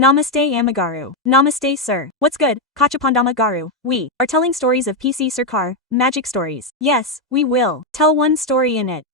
Namaste Amagaru. Namaste sir. What's good? Kachapandama Garu. We are telling stories of PC Sarkar, magic stories. Yes, we will tell one story in it.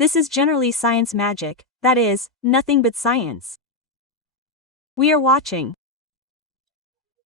This is generally science magic, that is, nothing but science. We are watching.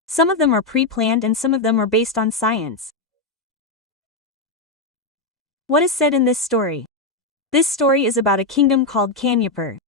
Some of them are pre-planned and some of them are based on science. What is said in this story? This story is about a kingdom called Kanyapur.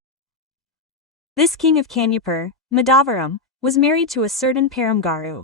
This king of Kanyapur, Madavaram, was married to a certain Paramgaru.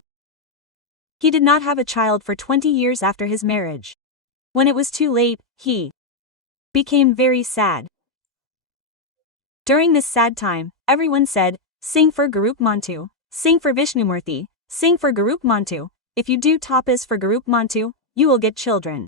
He did not have a child for 20 years after his marriage. When it was too late, he became very sad. During this sad time, everyone said, "Sing for Garukmantu, sing for Vishnumurthy, sing for Garukmantu. If you do tapas for Garukmantu, you will get children."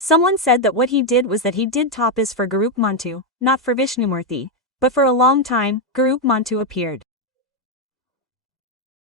Someone said that what he did was that he did tapas for Garukmantu, not for Vishnumurthy, but for a long time, Garukmantu appeared.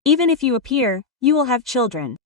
Even if you appear, you will have children.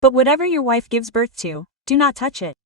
But whatever your wife gives birth to, do not touch it.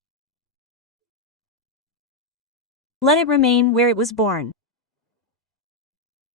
Let it remain where it was born.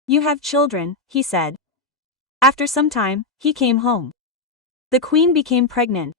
You have children, he said. After some time, he came home. The queen became pregnant.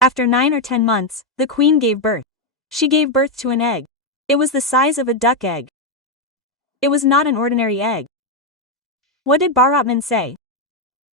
After 9 or 10 months, the queen gave birth. She gave birth to an egg. It was the size of a duck egg. It was not an ordinary egg. What did Bharatman say?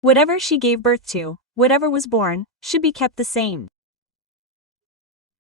Whatever she gave birth to, whatever was born, should be kept the same.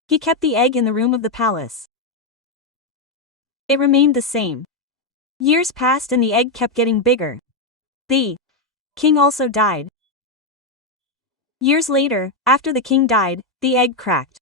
He kept the egg in the room of the palace. It remained the same. Years passed and the egg kept getting bigger. The king also died. Years later, after the king died, the egg cracked.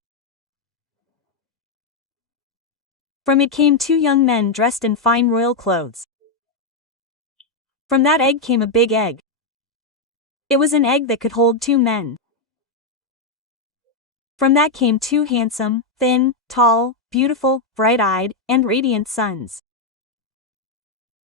From it came 2 young men dressed in fine royal clothes. From that egg came a big egg. It was an egg that could hold 2 men. From that came 2 handsome, thin, tall, beautiful, bright-eyed, and radiant sons.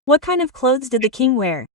What kind of clothes did the king wear?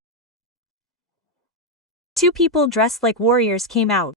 2 people dressed like warriors came out.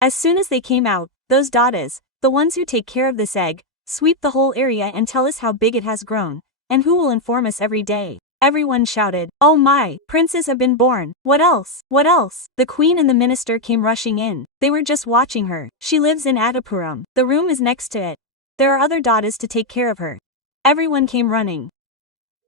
As soon as they came out, those dadas, the ones who take care of this egg, sweep the whole area and tell us how big it has grown, and who will inform us every day. Everyone shouted, "Oh my, princes have been born, what else, what else?" The queen and the minister came rushing in. They were just watching her. She lives in Adapuram. The room is next to it. There are other daughters to take care of her. Everyone came running.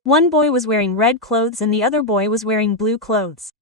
One boy was wearing red clothes and the other boy was wearing blue clothes.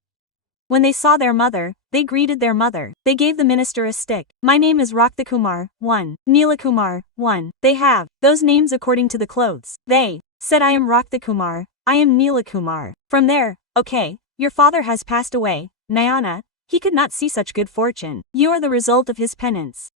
When they saw their mother, they greeted their mother. They gave the minister a stick. "My name is Raktakumar, 1. Neelakumar, 1. They have those names according to the clothes. They said, "I am Raktakumar, I am Neelakumar." From there, "Okay, your father has passed away, Nayana, he could not see such good fortune. You are the result of his penance."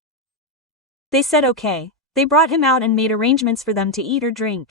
They said okay. They brought him out and made arrangements for them to eat or drink.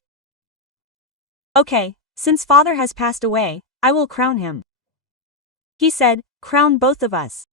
"Okay, since father has passed away, I will crown him." He said, "Crown both of us."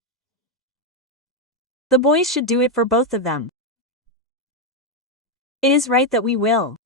The boys should do it for both of them. It is right that we will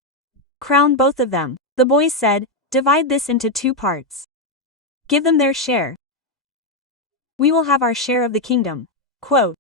crown both of them. The boys said, "Divide this into 2 parts. Give them their share. We will have our share of the kingdom." Quote.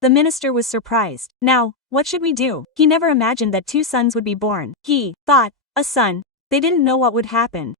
The minister was surprised. Now, what should we do? He never imagined that 2 sons would be born. He thought, a son. They didn't know what would happen.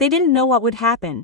They didn't know what would happen.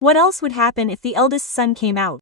What else would happen if the eldest son came out?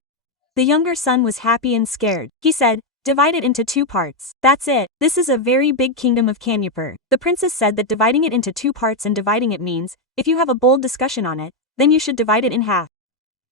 The younger son was happy and scared. He said, "Divide it into 2 parts. That's it. This is a very big kingdom of Kanyapur." The princess said that dividing it into 2 parts and dividing it means, if you have a bold discussion on it, then you should divide it in half.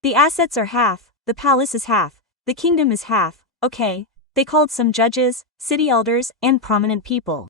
The assets are half, the palace is half, the kingdom is half, okay? They called some judges, city elders, and prominent people.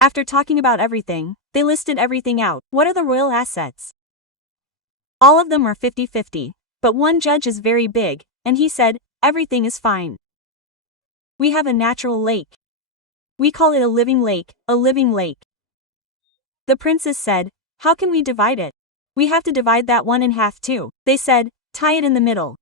After talking about everything, they listed everything out. What are the royal assets? All of them are 50-50, but one judge is very big, and he said, everything is fine. We have a natural lake. We call it a living lake, a living lake. The princess said, how can we divide it? We have to divide that one in half too. They said, tie it in the middle.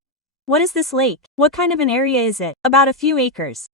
What is this lake? What kind of an area is it? About a few acres.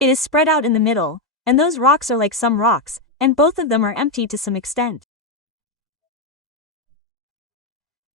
It is spread out in the middle, and those rocks are like some rocks, and both of them are empty to some extent.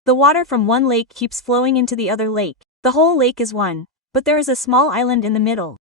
The water from one lake keeps flowing into the other lake. The whole lake is one, but there is a small island in the middle.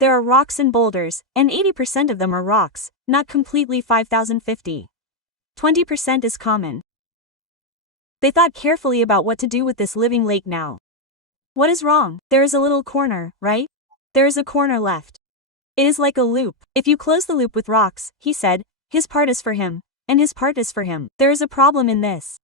There are rocks and boulders, and 80% of them are rocks, not completely 5,050. 20% is common. They thought carefully about what to do with this living lake now. What is wrong? There is a little corner, right? There is a corner left. It is like a loop. If you close the loop with rocks, he said, his part is for him, and his part is for him. There is a problem in this.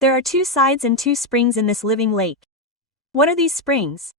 There are 2 sides and 2 springs in this living lake. What are these springs?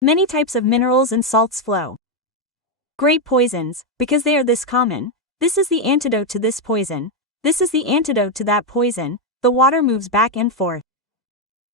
Many types of minerals and salts flow. Great poisons, because they are this common. This is the antidote to this poison. This is the antidote to that poison. The water moves back and forth.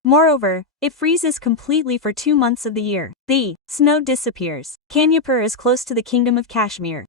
Moreover, it freezes completely for 2 months of the year. The snow disappears. Kanyapur is close to the kingdom of Kashmir.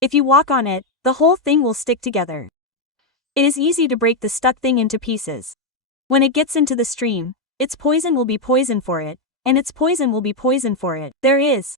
If you walk on it, the whole thing will stick together. It is easy to break the stuck thing into pieces. When it gets into the stream, its poison will be poison for it, and its poison will be poison for it. There is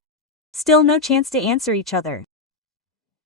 still no chance to answer each other.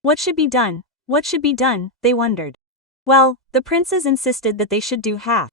What should be done? What should be done? They wondered. Well, the princes insisted that they should do half.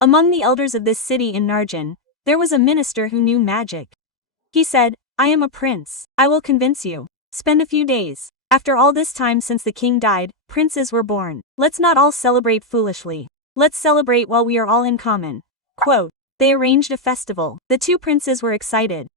Among the elders of this city in Narjan, there was a minister who knew magic. He said, I am a prince. I will convince you. Spend a few days. After all this time since the king died, princes were born. Let's not all celebrate foolishly. Let's celebrate while we are all in common. Quote, they arranged a festival. The 2 princes were excited.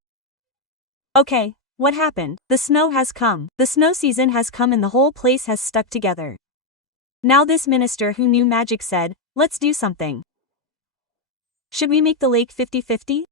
Okay, what happened? The snow has come. The snow season has come and the whole place has stuck together. Now this minister who knew magic said, let's do something. Should we make the lake 50-50?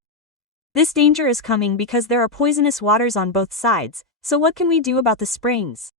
This danger is coming because there are poisonous waters on both sides, so what can we do about the springs?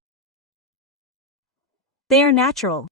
They are natural.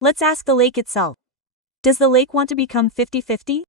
Let's ask the lake itself. Does the lake want to become 50-50?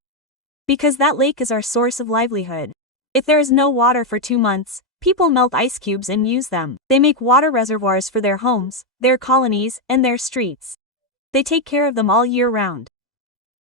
Because that lake is our source of livelihood. If there is no water for 2 months, people melt ice cubes and use them. They make water reservoirs for their homes, their colonies, and their streets. They take care of them all year round.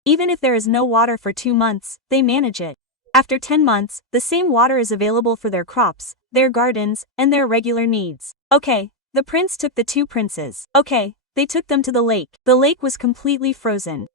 Even if there is no water for 2 months, they manage it. After 10 months, the same water is available for their crops, their gardens, and their regular needs. Okay, the prince took the 2 princes. Okay, they took them to the lake. The lake was completely frozen.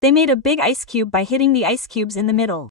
They made a big ice cube by hitting the ice cubes in the middle.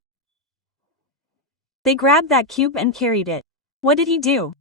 They grabbed that cube and carried it. What did he do?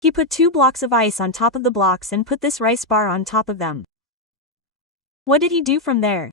He put 2 blocks of ice on top of the blocks and put this rice bar on top of them. What did he do from there?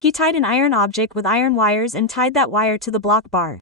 He tied an iron object with iron wires and tied that wire to the block bar.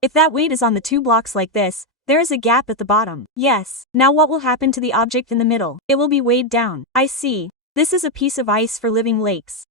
If that weight is on the 2 blocks like this, there is a gap at the bottom. Yes, now what will happen to the object in the middle? It will be weighed down. I see. This is a piece of ice for living lakes.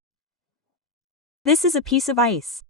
This is a piece of ice.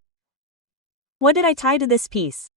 What did I tie to this piece?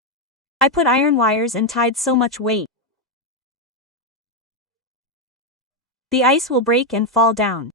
I put iron wires and tied so much weight. The ice will break and fall down.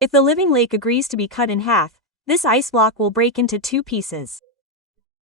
If the living lake agrees to be cut in half, this ice block will break into 2 pieces.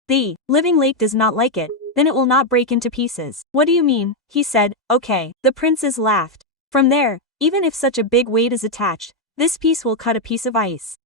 The living lake does not like it, then it will not break into pieces. What do you mean? He said, okay. The princes laughed. From there, even if such a big weight is attached, this piece will cut a piece of ice.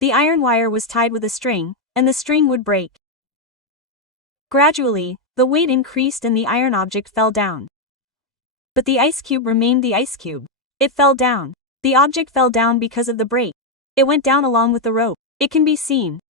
The iron wire was tied with a string, and the string would break. Gradually, the weight increased and the iron object fell down. But the ice cube remained the ice cube. It fell down. The object fell down because of the break. It went down along with the rope. It can be seen.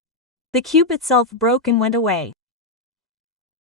The cube itself broke and went away.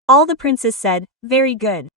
All the princes said, very good.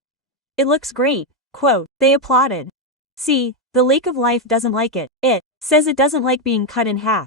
It looks great. Quote, they applauded. See, the lake of life doesn't like it. It says it doesn't like being cut in half.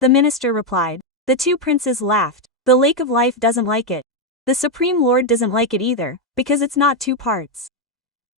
The minister replied. The 2 princes laughed. The lake of life doesn't like it. The Supreme Lord doesn't like it either, because it's not 2 parts.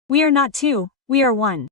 We are not 2, we are 1.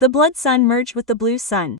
The blood sun merged with the blue sun.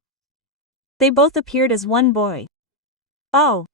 They both appeared as one boy. Oh.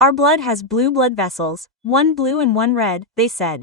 Our blood has blue blood vessels, 1 blue and 1 red, they said.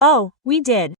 Oh, we did.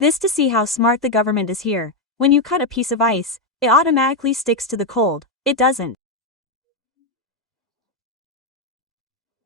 This to see how smart the government is here. When you cut a piece of ice, it automatically sticks to the cold. It doesn't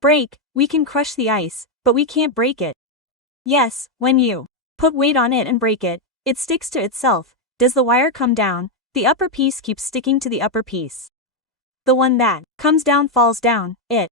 break. We can crush the ice, but we can't break it. Yes, when you put weight on it and break it, it sticks to itself. Does the wire come down? The upper piece keeps sticking to the upper piece. The one that comes down falls down, it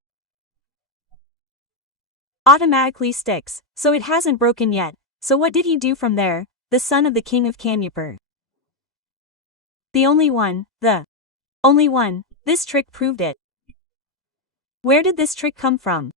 automatically sticks, so it hasn't broken yet, So what did he do from there, the son of the king of Kanyapur? The only one. This trick proved it. Where did this trick come from?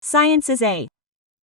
Science is a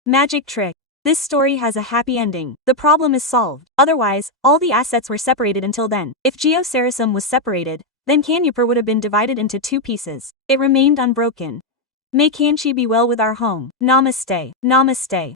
magic trick. This story has a happy ending. The problem is solved. Otherwise, all the assets were separated until then. If Geosarasam was separated, then Kanyapur would have been divided into 2 pieces. It remained unbroken. May Kanchi be well with our home. Namaste. Namaste.